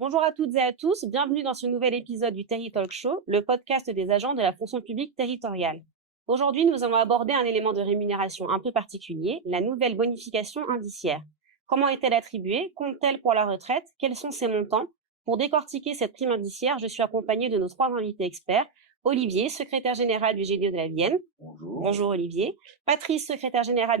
Bonjour à toutes et à tous, bienvenue dans ce nouvel épisode du Terry Talk Show, le podcast des agents de la fonction publique territoriale. Aujourd'hui, nous allons aborder un élément de rémunération un peu particulier, la nouvelle bonification indiciaire. Comment est-elle attribuée? Compte-t-elle pour la retraite? Quels sont ses montants? Pour décortiquer cette prime indiciaire, je suis accompagnée de nos trois invités experts. Olivier, secrétaire général du GDE de la Vienne. Bonjour. Bonjour Olivier. Patrice, secrétaire général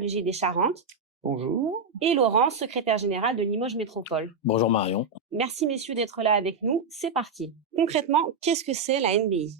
du GD Charente. Bonjour. Et Laurent, secrétaire général de Limoges Métropole. Bonjour Marion. Merci messieurs d'être là avec nous. C'est parti. Concrètement, qu'est-ce que c'est la NBI?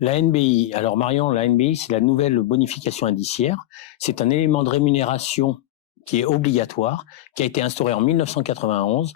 La NBI, alors Marion, la NBI, c'est la nouvelle bonification indiciaire. C'est un élément de rémunération qui est obligatoire, qui a été instauré en 1991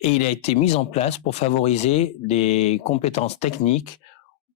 et il a été mis en place pour favoriser des compétences techniques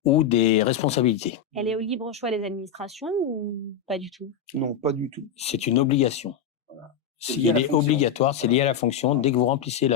ou des responsabilités. Elle est au libre choix des administrations ou pas du tout? Non, pas du tout. C'est une obligation. Voilà. Il est obligatoire, c'est lié à la fonction. Dès que vous remplissez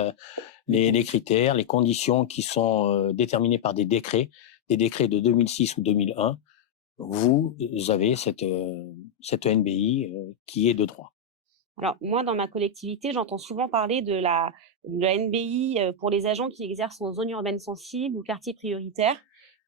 les critères, les conditions qui sont déterminées par des décrets de 2006 ou 2001, vous avez cette NBI qui est de droit. Alors, moi, dans ma collectivité, j'entends souvent parler de la NBI pour les agents qui exercent en zone urbaine sensible ou quartier prioritaire.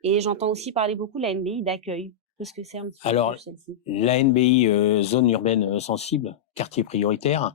Et j'entends aussi parler beaucoup de la NBI d'accueil. Qu'est-ce que c'est un petit peu Alors, celle-ci? La NBI zone urbaine sensible, quartier prioritaire,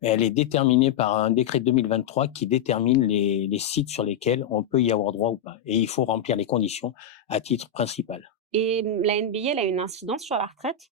elle est déterminée par un décret de 2023 qui détermine les sites sur lesquels on peut y avoir droit ou pas. Et il faut remplir les conditions à titre principal. Et la NBI, elle a une incidence sur la retraite?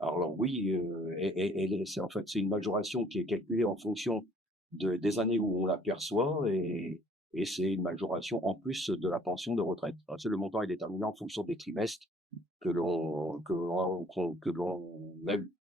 Alors oui, c'est une majoration qui est calculée en fonction des années où on la perçoit et c'est une majoration en plus de la pension de retraite. Alors, le montant est déterminé en fonction des trimestres que l'on a eu.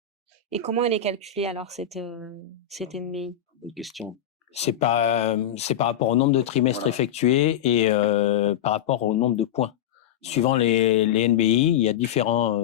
Et comment elle est calculée alors cette NBI? Une question. C'est par rapport au nombre de trimestres effectués et par rapport au nombre de points. Suivant les NBI, il y a différents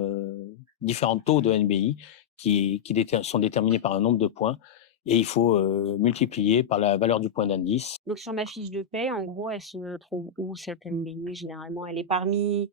taux de NBI qui sont déterminés par un nombre de points et il faut multiplier par la valeur du point d'indice. Donc sur ma fiche de paie, en gros, elle se trouve où cette NBI généralement? Elle est parmi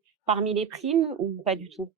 les primes ou pas du tout?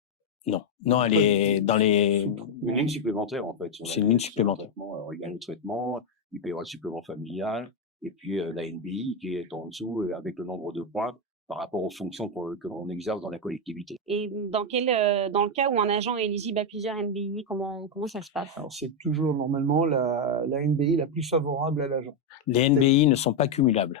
Non, elle est dans les... Une ligne supplémentaire en fait. C'est une ligne supplémentaire. Il y a le traitement, il peut y avoir le supplément familial et puis la NBI qui est en dessous avec le nombre de points par rapport aux fonctions que l'on exerce dans la collectivité. Et dans le cas où un agent est éligible à plusieurs NBI, comment ça se passe? Alors, c'est toujours normalement la NBI la plus favorable à l'agent. Les NBI ne sont pas cumulables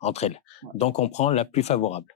entre elles. Voilà. Donc, on prend la plus favorable.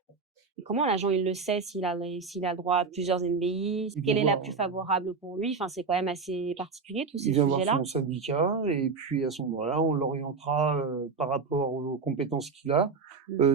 Et comment l'agent il le sait s'il a droit à plusieurs NBI? Quelle est la plus favorable pour lui? Enfin, c'est quand même assez particulier tous ces Il va voir sujets-là. son syndicat et puis à ce moment-là, on l'orientera par rapport aux compétences qu'il a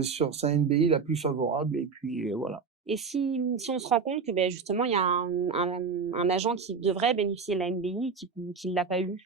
sur sa NBI la plus favorable et puis voilà. Et si on se rend compte que justement il y a un agent qui devrait bénéficier de la NBI qui ne l'a pas eu?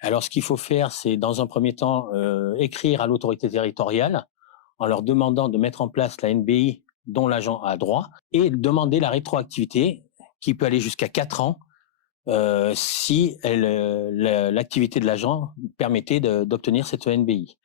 Alors, ce qu'il faut faire, c'est dans un premier temps écrire à l'autorité territoriale en leur demandant de mettre en place la NBI dont l'agent a droit et demander la rétroactivité qui peut aller jusqu'à 4 ans si l'activité de l'agent permettait d'obtenir cette NBI.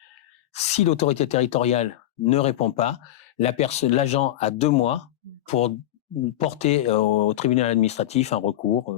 Si l'autorité territoriale ne répond pas, l'agent a 2 mois pour porter au tribunal administratif un recours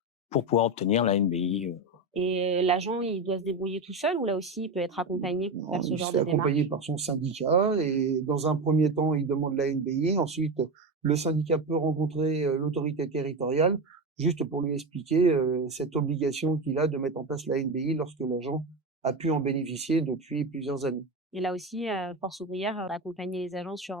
pour pouvoir obtenir la NBI. Et l'agent, il doit se débrouiller tout seul ou là aussi il peut être accompagné pour faire ce genre de démarche? Il se fait accompagner par son syndicat et dans un premier temps, il demande la NBI. Ensuite, le syndicat peut rencontrer l'autorité territoriale juste pour lui expliquer cette obligation qu'il a de mettre en place la NBI lorsque l'agent a pu en bénéficier depuis plusieurs années. Et là aussi, Force ouvrière va accompagner les agents sur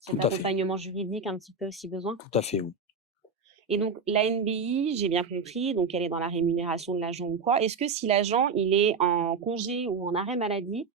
cet Tout à fait. accompagnement juridique un petit peu si besoin? Tout à fait, oui. Et donc la NBI, j'ai bien compris, donc elle est dans la rémunération de l'agent ou quoi. Est-ce que si l'agent il est en congé ou en arrêt maladie,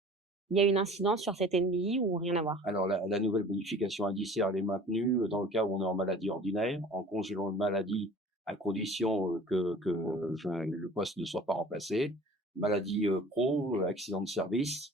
il y a une incidence sur cette NBI ou rien à voir? Alors la nouvelle bonification indiciaire elle est maintenue dans le cas où on est en maladie ordinaire, en congé de maladie à condition que le poste ne soit pas remplacé, maladie pro, accident de service.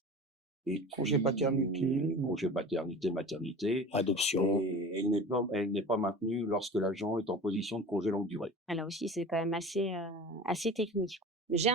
Et Congé paternité. Congé paternité, maternité. Adoption. Et elle n'est pas maintenue lorsque l'agent est en position de congé longue durée. Là aussi, c'est quand même assez technique. J'ai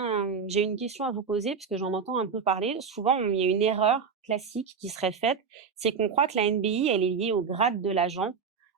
une question à vous poser parce que j'en entends un peu parler. Souvent, il y a une erreur classique qui serait faite, c'est qu'on croit que la NBI, elle est liée au grade de l'agent.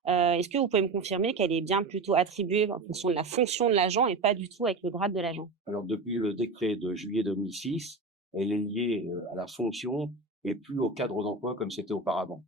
Est-ce que vous pouvez me confirmer qu'elle est bien plutôt attribuée en fonction de la fonction de l'agent et pas du tout avec le grade de l'agent? Alors depuis le décret de juillet 2006, elle est liée à la fonction et plus au cadre d'emploi comme c'était auparavant.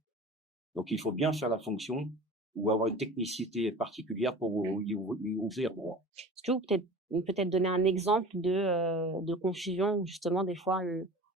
Donc il faut bien faire la fonction ou avoir une technicité particulière pour y ouvrir droit. Est-ce que vous peut-être donner un exemple de confusion où justement des fois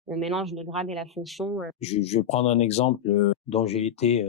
on mélange le grade et la fonction? Je vais prendre un exemple dont j'ai été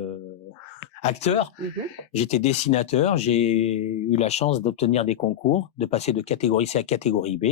acteur. J'étais dessinateur, j'ai eu la chance d'obtenir des concours, de passer de catégorie C à catégorie B,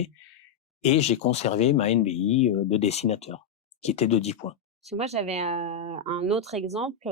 et j'ai conservé ma NBI de dessinateur, qui était de 10 points. Parce que moi, j'avais un autre exemple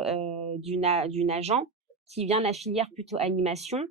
d'une agent qui vient de la filière plutôt animation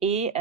et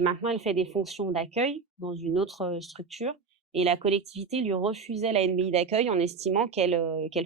maintenant elle fait des fonctions d'accueil dans une autre structure et la collectivité lui refusait la NBI d'accueil en estimant qu'elle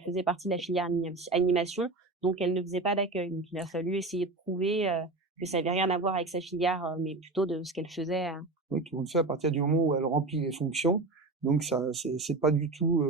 faisait partie de la filière animation, donc elle ne faisait pas d'accueil. Donc il a fallu essayer de prouver que ça avait rien à voir avec sa filière, mais plutôt de ce qu'elle faisait. Oui, tout le monde fait à partir du moment où elle remplit les fonctions. Donc ça, c'est pas du tout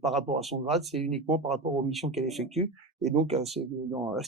par rapport à son grade, c'est uniquement par rapport aux missions qu'elle effectue. Et donc à ce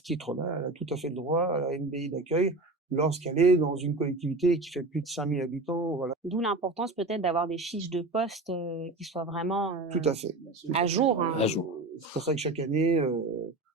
titre-là, elle a tout à fait le droit à la NBI d'accueil lorsqu'elle est dans une collectivité qui fait plus de 5000 habitants. Voilà. D'où l'importance peut-être d'avoir des fiches de poste qui soient vraiment Tout à fait. à jour. À jour. C'est pour ça que chaque année,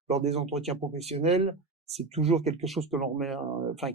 lors des entretiens professionnels, c'est toujours quelque chose que l'on remet,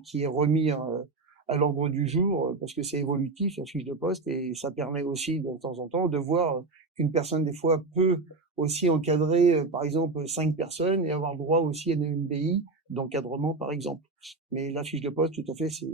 qui est remis à l'ordre du jour, parce que c'est évolutif, la fiche de poste, et ça permet aussi de temps en temps de voir qu'une personne des fois peut aussi encadrer, par exemple, 5 personnes et avoir droit aussi à une NBI d'encadrement, par exemple. Mais la fiche de poste, tout à fait, c'est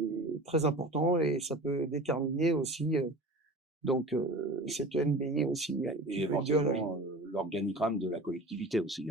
très important et ça peut déterminer aussi cette NBI aussi. Et éventuellement l'organigramme de la collectivité aussi,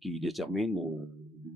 qui détermine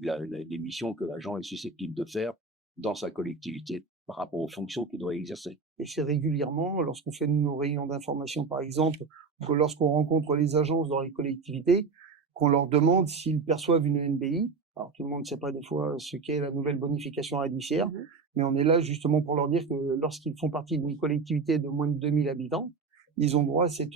les missions que l'agent est susceptible de faire dans sa collectivité par rapport aux fonctions qu'il doit exercer. Et c'est régulièrement, lorsqu'on fait nos réunions d'information, par exemple, ou lorsqu'on rencontre les agences dans les collectivités, qu'on leur demande s'ils perçoivent une NBI. Alors, tout le monde ne sait pas des fois ce qu'est la nouvelle bonification indiciaire, mais on est là justement pour leur dire que lorsqu'ils font partie d'une collectivité de moins de 2000 habitants, ils ont droit à cette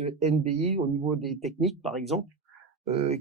NBI au niveau des techniques, par exemple,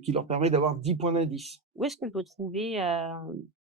qui leur permet d'avoir 10 points d'indice. Où est-ce qu'on peut trouver,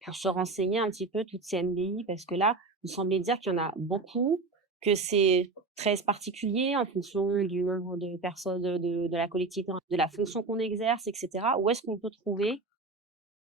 pour se renseigner un petit peu, toutes ces NBI? Parce que là, vous semblez dire qu'il y en a beaucoup, que c'est très particulier en fonction du nombre de personnes, de la collectivité, de la fonction qu'on exerce, etc. Où est-ce qu'on peut trouver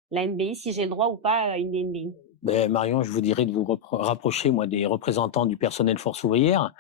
la NBI, si j'ai le droit ou pas à une NBI? Marion, je vous dirais de vous rapprocher, moi, des représentants du personnel force ouvrière,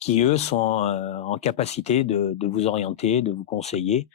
qui, eux, sont en capacité de vous orienter, de vous conseiller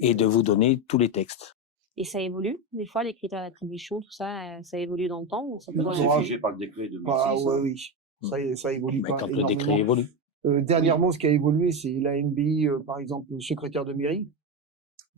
et de vous donner tous les textes. Et ça évolue, des fois, les critères d'attribution, tout ça, ça évolue dans le temps ou ça peut C'est figé par le décret de 2006. Oui, ça évolue pas Quand le énormément. décret évolue. Dernièrement, ce qui a évolué, c'est la NBI, par exemple, le secrétaire de mairie,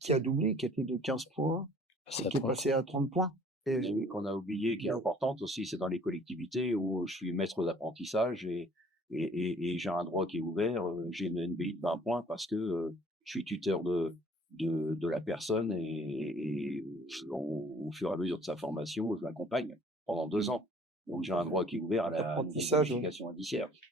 qui a doublé, qui était de 15 points, qui est passé à 30 points. Et qu'on a oublié, qui est importante aussi, c'est dans les collectivités où je suis maître d'apprentissage et j'ai un droit qui est ouvert, j'ai une NBI de 20 points parce que je suis tuteur de la personne et au fur et à mesure de sa formation, je l'accompagne pendant 2 ans. Donc j'ai un droit qui est ouvert à la bonification indiciaire.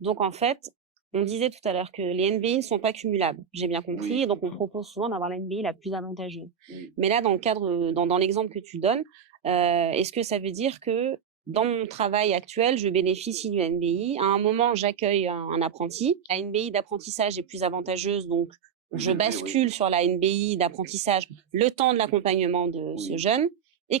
Donc en fait, on disait tout à l'heure que les NBI ne sont pas cumulables. J'ai bien compris. Et donc on propose souvent d'avoir la NBI la plus avantageuse. Mais là, dans le cadre, dans l'exemple que tu donnes, est-ce que ça veut dire que dans mon travail actuel, je bénéficie d'une NBI. À un moment, j'accueille un apprenti. La NBI d'apprentissage est plus avantageuse, donc je bascule sur la NBI d'apprentissage le temps de l'accompagnement de ce jeune. Et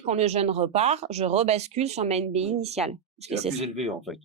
quand le jeune repart, je rebascule sur ma NBI initiale. C'est la plus élevée, en fait.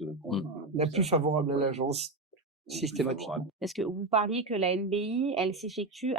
La plus favorable à l'agence, systématiquement. Parce que vous parliez que la NBI, elle s'effectue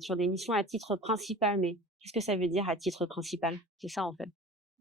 sur des missions à titre principal. Mais qu'est-ce que ça veut dire à titre principal? C'est ça, en fait.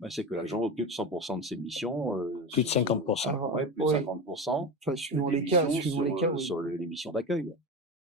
C'est que l'agent occupe 100% de ses missions. Plus de 50%. Plus de 50%. Enfin, suivant les cas, sur les missions d'accueil.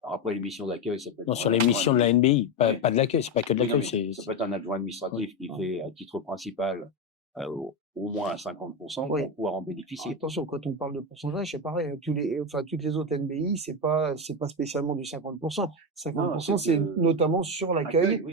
Alors après, les missions d'accueil, ça peut être... Non, sur les missions de la NBI, pas de l'accueil, c'est pas que de l'accueil. Ça peut être un adjoint administratif qui fait à titre principal au moins à 50% pour pouvoir en bénéficier. Attention, quand on parle de pourcentage, c'est pareil. Toutes les autres NBI, c'est pas spécialement du 50%. 50%, c'est notamment sur l'accueil.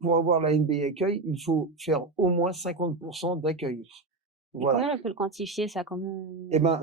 Pour avoir la NBI accueil, il faut faire au moins 50% d'accueil. Voilà. Comment on peut le quantifier, ça?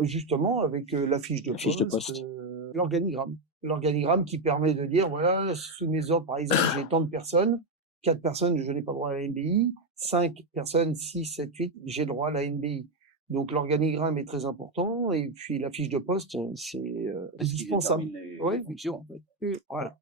Justement, avec la fiche de poste. L'organigramme. L'organigramme qui permet de dire, voilà, sous mes ordres, par exemple, j'ai tant de personnes, 4 personnes, je n'ai pas droit à la NBI, 5 personnes, 6, 7, 8, j'ai droit à la NBI. Donc l'organigramme est très important, et puis la fiche de poste, c'est indispensable. Les fonctions, en fait. Voilà.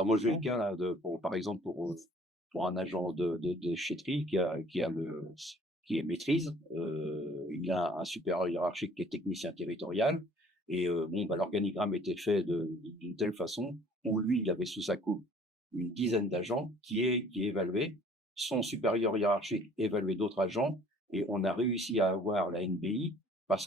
Alors moi, j'ai le cas là, par exemple, pour un agent de déchetterie qui est maîtrise, il a un supérieur hiérarchique qui est technicien territorial et bon, bah, l'organigramme était fait d'une telle façon où lui, il avait sous sa coupe une dizaine d'agents qui évaluaient. Son supérieur hiérarchique évaluait d'autres agents et on a réussi à avoir la NBI parce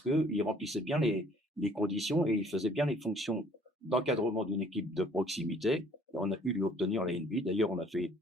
qu'il remplissait bien les conditions et il faisait bien les fonctions d'encadrement d'une équipe de proximité. On a pu lui obtenir la NBI. D'ailleurs, on a fait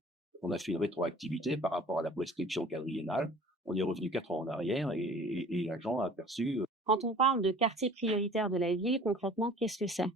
une rétroactivité par rapport à la prescription quadriennale. On est revenu 4 ans en arrière et l'agent a perçu. Quand on parle de quartier prioritaire de la ville, concrètement, qu'est-ce que c'est?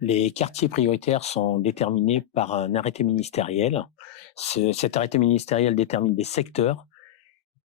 Les quartiers prioritaires sont déterminés par un arrêté ministériel. Cet arrêté ministériel détermine des secteurs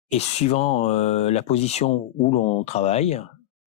et suivant la position où l'on travaille,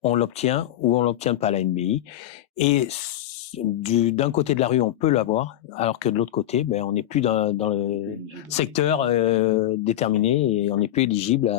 on l'obtient ou on l'obtient pas, la NBI. Et d'un côté de la rue, on peut l'avoir, alors que de l'autre côté, ben, on n'est plus dans le secteur déterminé et on n'est plus éligible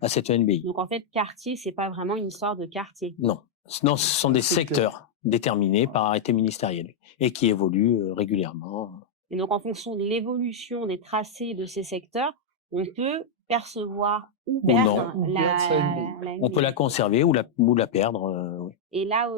à cette NBI. Donc en fait, quartier, c'est pas vraiment une histoire de quartier. Non, ce sont des secteurs déterminés par arrêté ministériel et qui évoluent régulièrement. Et donc en fonction de l'évolution des tracés de ces secteurs, on peut percevoir ou perdre la NBI. On peut la conserver ou la perdre. Oui. Et là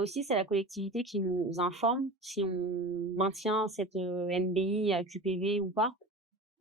aussi, c'est la collectivité qui nous informe si on maintient cette NBI à QPV ou pas.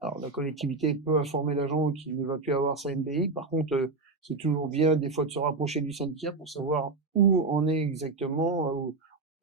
Alors, la collectivité peut informer l'agent qu'il ne va plus avoir sa NBI. Par contre, c'est toujours bien, des fois, de se rapprocher du syndicat pour savoir où on est exactement,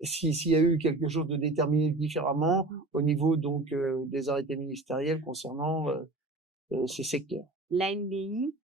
s'il y a eu quelque chose de déterminé différemment au niveau donc des arrêtés ministériels concernant ces secteurs. La NBI,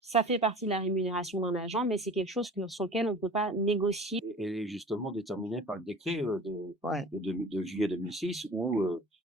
ça fait partie de la rémunération d'un agent, mais c'est quelque chose sur lequel on ne peut pas négocier. Elle est justement déterminée par le décret de juillet 2006 où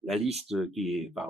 la liste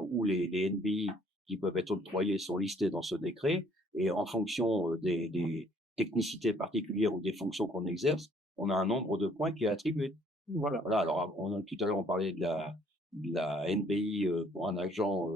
où les NBI qui peuvent être octroyés sont listés dans ce décret et en fonction des technicités particulières ou des fonctions qu'on exerce, on a un nombre de points qui est attribué. Voilà. Alors, tout à l'heure, on parlait de la NBI pour un agent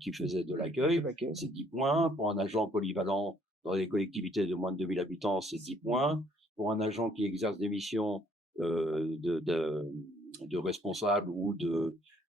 qui faisait de l'accueil, c'est 10 points. Pour un agent polyvalent dans les collectivités de moins de 2000 habitants, c'est 10 points. Pour un agent qui exerce des missions de responsable ou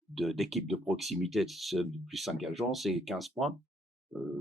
d'équipe de proximité de plus 5 agents, c'est 15 points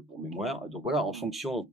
pour mémoire. Donc voilà, en fonction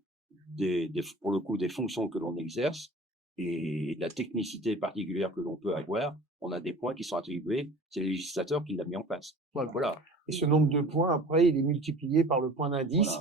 pour le coup des fonctions que l'on exerce et de la technicité particulière que l'on peut avoir, on a des points qui sont attribués. C'est le législateur qui l'a mis en place. Voilà. Et ce nombre de points, après, il est multiplié par le point d'indice,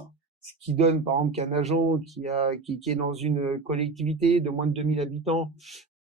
ce qui donne, par exemple, qu'un agent qui est dans une collectivité de moins de 2000 habitants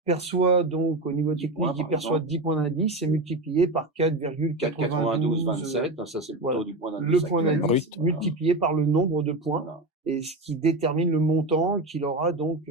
perçoit donc au niveau technique, il perçoit 10 points d'indice, c'est multiplié par 4,9227, ça c'est le taux du point d'indice. Le point d'indice multiplié par le nombre de points, et ce qui détermine le montant qu'il aura donc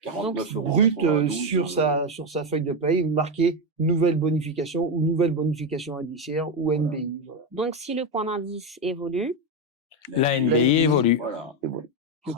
49 euros brut sur sa feuille de paye, marqué nouvelle bonification ou nouvelle bonification indiciaire ou NBI. Voilà. Donc si le point d'indice évolue, la NBI évolue. Voilà.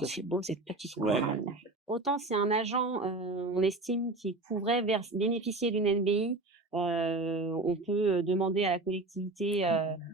C'est beau cette petite morale. Autant c'est un agent, on estime qu'il pourrait bénéficier d'une NBI, on peut demander à la collectivité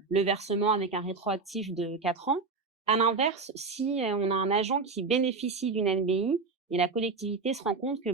le versement avec un rétroactif de 4 ans. À l'inverse, si on a un agent qui bénéficie d'une NBI et la collectivité se rend compte que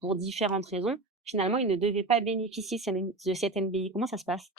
pour différentes raisons, finalement, il ne devait pas bénéficier de cette NBI. Comment ça se passe?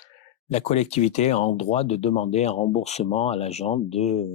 La collectivité a en droit de demander un remboursement à l'agent de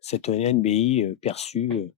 cette NBI perçue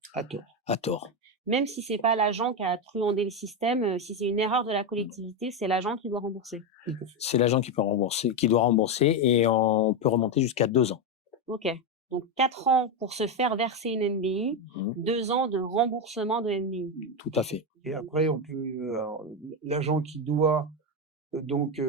à tort. Même si c'est pas l'agent qui a truandé le système, si c'est une erreur de la collectivité, c'est l'agent qui doit rembourser. C'est l'agent qui doit rembourser et on peut remonter jusqu'à 2 ans. Ok. Donc 4 ans pour se faire verser une NBI, 2 ans de remboursement de NBI. Tout à fait. Et après, l'agent qui doit donc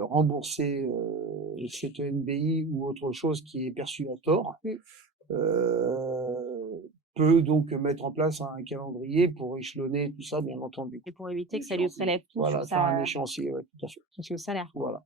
rembourser cette NBI ou autre chose qui est perçue à tort, peut donc mettre en place un calendrier pour échelonner tout ça, bien entendu. Et pour éviter que ça lui prélève tout sur un échéancier, tout à fait. Sur le salaire. Voilà.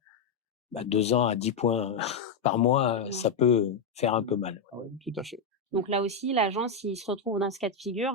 2 ans à 10 points par mois, ça peut faire un peu mal. Oui, tout à fait. Donc là aussi, l'agent, s'il se retrouve dans ce cas de figure,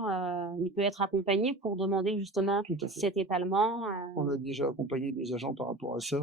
il peut être accompagné pour demander justement cet étalement. On a déjà accompagné des agents par rapport à ça,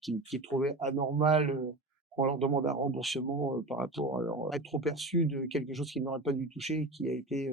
qui trouvaient anormal qu'on leur demande un remboursement par rapport à leur être trop perçu de quelque chose qu'ils n'auraient pas dû toucher et qui a été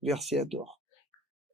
versé à tort.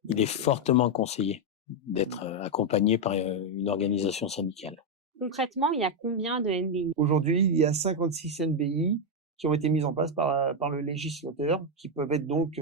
Il est fortement conseillé d'être accompagné par une organisation syndicale. Concrètement, il y a combien de NBI? Aujourd'hui, il y a 56 NBI qui ont été mises en place par le législateur, qui peuvent être donc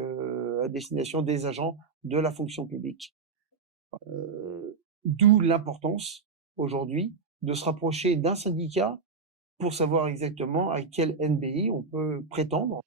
à destination des agents de la fonction publique. D'où l'importance aujourd'hui de se rapprocher d'un syndicat pour savoir exactement à quel NBI on peut prétendre.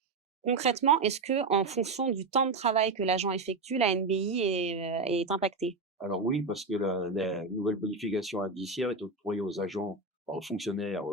Concrètement, est-ce que, en fonction du temps de travail que l'agent effectue, la NBI est impactée? Alors oui, parce que la nouvelle bonification indiciaire est octroyée aux agents, aux fonctionnaires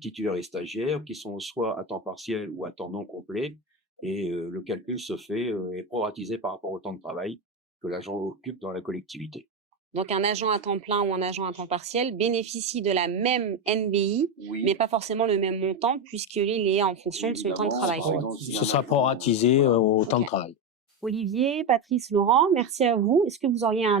titulaires et stagiaires qui sont soit à temps partiel ou à temps non complet. Et le calcul se fait est proratisé par rapport au temps de travail que l'agent occupe dans la collectivité. Donc, un agent à temps plein ou un agent à temps partiel bénéficie de la même NBI, mais pas forcément le même montant, puisqu'il est en fonction de son temps de travail. Ce sera proratisé au temps de travail. Olivier, Patrice, Laurent, merci à vous. Est-ce que vous auriez un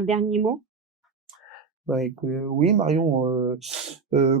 dernier mot? Oui, Marion,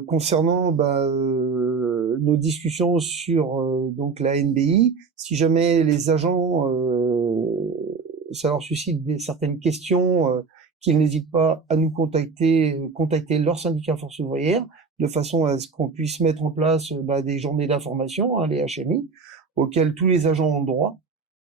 concernant nos discussions sur donc la NBI, si jamais les agents, ça leur suscite certaines questions, qu'ils n'hésitent pas à nous contacter leur syndicat Force ouvrière, de façon à ce qu'on puisse mettre en place des journées d'information, hein, les HMI, auxquelles tous les agents ont droit,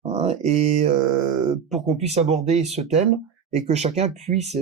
hein, et pour qu'on puisse aborder ce thème et que chacun puisse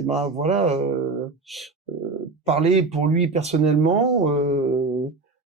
parler pour lui personnellement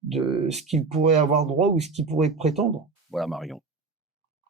de ce qu'il pourrait avoir droit ou ce qu'il pourrait prétendre. Voilà, Marion.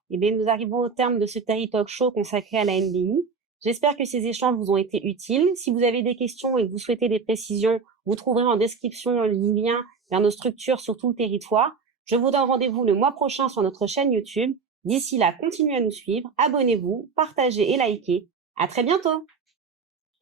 Eh bien, nous arrivons au terme de ce Terry Talk Show consacré à la NBI. J'espère que ces échanges vous ont été utiles. Si vous avez des questions et que vous souhaitez des précisions, vous trouverez en description le lien vers nos structures sur tout le territoire. Je vous donne rendez-vous le mois prochain sur notre chaîne YouTube. D'ici là, continuez à nous suivre, abonnez-vous, partagez et likez. À très bientôt.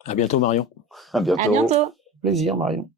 À bientôt, Marion. À bientôt. À bientôt. Plaisir, Marion.